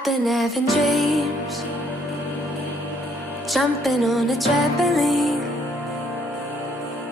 I've been having dreams, jumping on a trampoline,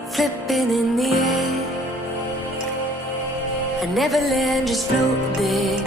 flipping in the air. I never land, just float there.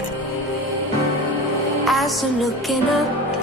As I'm looking up,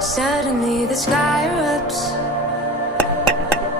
suddenly the sky erupts.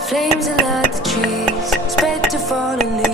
Flames alert the trees, spread to fallen leaves.